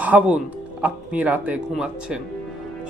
ভাবুন, আপনি রাতে ঘুমাচ্ছেন,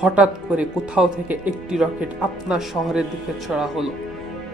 হঠাৎ করে কোথাও থেকে একটি রকেট আপনার শহরের দিকে ছোড়া হলো।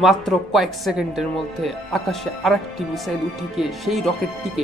মাত্র কয়েক সেকেন্ডের মধ্যে আকাশে আরেকটি মিসাইল উঠে গিয়ে সেই রকেটটিকে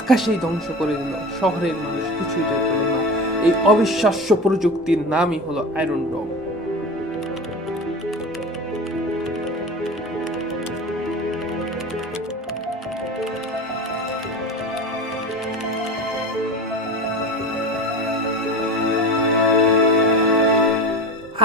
আকাশেই ধ্বংস করে দিল। শহরের মানুষ কিছুই টের পেল না। এই অবিশ্বাস্য প্রযুক্তির নামই হলো আয়রন ডোম।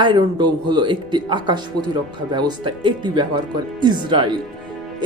আয়রন ডোম হলো একটি আকাশ প্রতিরক্ষা ব্যবস্থা। এটি ব্যবহার করে ইসরায়েল।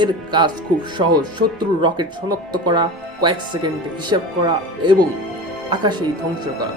এর কাজ খুব সহজ: শত্রুর রকেট শনাক্ত করা, কয়েক সেকেন্ডে হিসাব করা এবং আকাশেই ধ্বংস করা।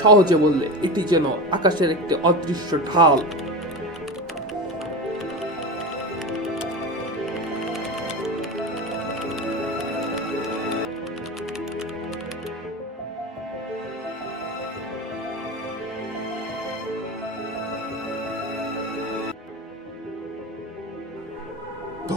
সহজে বললে এটি যেন আকাশের একটি অদৃশ্য ঢাল।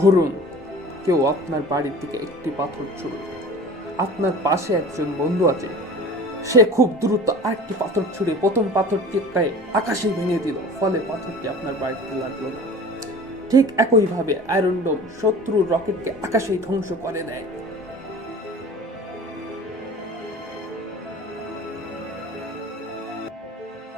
ধরুন কেউ আপনার বাড়ির দিকে একটি পাথর ছুড়ল। আপনার পাশে একজন বন্ধু আছে, সে খুব দ্রুত আরেকটি পাথর ছুড়ে প্রথম পাথরটিকে আকাশে ভেঙে দিল, ফলে পাথরটি আপনার বাড়িতে লাগলো না। ঠিক একইভাবে আয়রন ডোম শত্রুর রকেটকে আকাশেই ধ্বংস করে দেয়।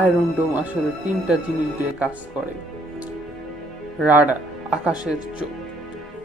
আয়রন ডোম আসলে তিনটা জিনিস দিয়ে কাজ করে: রাডার, আকাশের চোখ।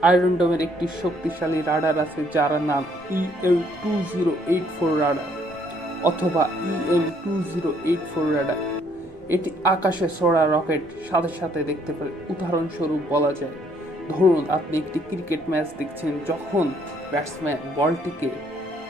আয়রন ডোমের একটি শক্তিশালী রাডার আছে যার নাম EM-2084 রাডার অথবা EM-2084 রাডার। এটি আকাশে ছোড়া রকেট সাথে সাথে দেখতে পারে। উদাহরণস্বরূপ বলা যায়, ধরুন আপনি একটি ক্রিকেট ম্যাচ দেখছেন, যখন ব্যাটসম্যান বলটিকে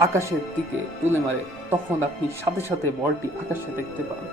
আকাশের দিকে তুলে মারে তখন আপনি সাথে সাথে বলটি আকাশে দেখতে পান।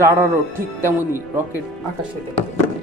রাডারও ঠিক তেমনই রকেট আকাশে দেখতে পারে।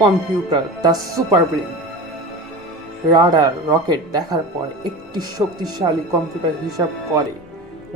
Computer the super brain. Radar rocket দেখার পর একটি শক্তিশালী কম্পিউটার হিসাব করে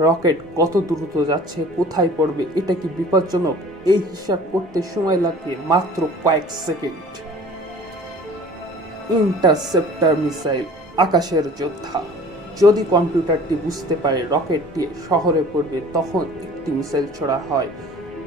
রকেট কত দ্রুত যাচ্ছে, কোথায় পড়বে, এটা কি বিপজ্জনক। এই হিসাব করতে সময় লাগে মাত্র কয়েক সেকেন্ড। ইন্টারসেপ্টর মিসাইল, আকাশের যোদ্ধা। যদি কম্পিউটারটি বুঝতে পারে রকেটটি শহরে পড়বে, তখন একটি মিসাইল ছোড়া হয়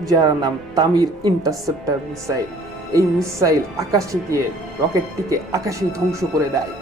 যার নাম তামির ইন্টারসেপ্টর মিসাইল। এই মিসাইল আকাশে গিয়ে রকেটটিকে আকাশেই ধ্বংস করে দেয়।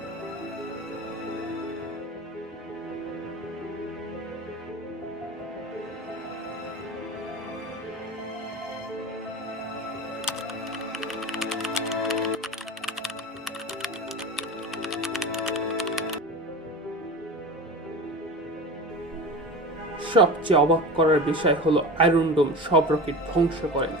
সবচেয়ে অবাক করার বিষয় হলো আয়রন ডোম সব রকেট ধ্বংস করে না,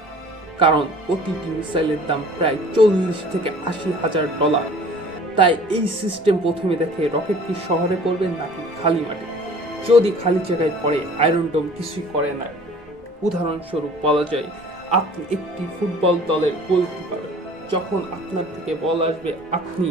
কারণ প্রতিটি মিসাইলের দাম প্রায় 40 থেকে 80 হাজার ডলার। তাই এই সিস্টেম প্রথমে দেখে রকেট কি শহরে পড়বে নাকি খালি মাঠে। যদি খালি জায়গায় পড়ে, আয়রন ডোম কিছুই করে না। উদাহরণস্বরূপ বলা যায়, আপনি একটি ফুটবল দলের গোলকিপার। যখন আপনার থেকে বল আসবে, আপনি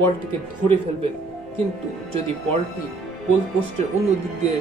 বলটিকে ধরে ফেলবেন, কিন্তু যদি বলটি গোল পোস্টের অন্য দিক দিয়ে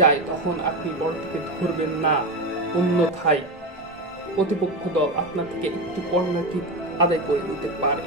যায় তখন আপনি বলটিকে ধরবেন না। অন্যথায় প্রতিপক্ষ দল আপনার থেকে একটি কর্নার কিক আদায় করে নিতে পারে।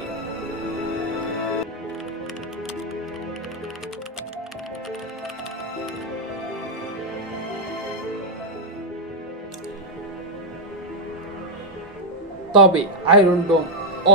তবে আয়রন ডোম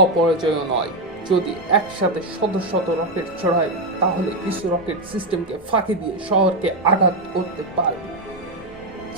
অপরাজেয় নয়। যদি একসাথে শত শত রকেট ছড়ায়, তাহলে কিছু রকেট সিস্টেমকে ফাঁকি দিয়ে শহরকে আঘাত করতে পারে।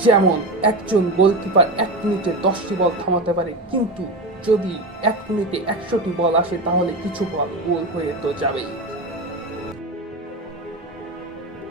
যেমন একজন গোলকিপার 1 মিনিটে 10টি বল থামাতে পারে, কিন্তু যদি 1 মিনিটে 100টি বল আসে তাহলে কিছু বল গোল হয়ে তো যাবেই।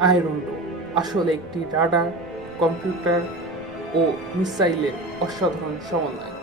আয়রন ডোম আসলে একটি রাডার, কম্পিউটার ও মিসাইলের অসাধারণ সমন্বয়।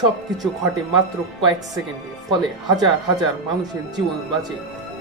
সবকিছু ঘটে মাত্র কয়েক সেকেন্ডে, ফলে হাজার হাজার মানুষের জীবন বাঁচে।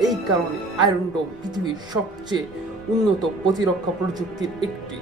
এই কারণে আয়রন ডোম পৃথিবীর সবচেয়ে উন্নত প্রতিরক্ষা প্রযুক্তির একটি।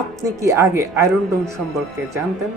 আপনি কি আগে আয়রন ডোম সম্পর্কে জানতেন?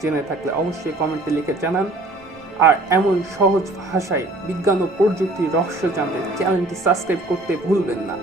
জেনে থাকলে অবশ্যই কমেন্টে লিখে জানান। আর এমন সহজ ভাষায় বিজ্ঞান ও প্রযুক্তির রহস্য জানতে চ্যানেলটি সাবস্ক্রাইব করতে ভুলবেন না।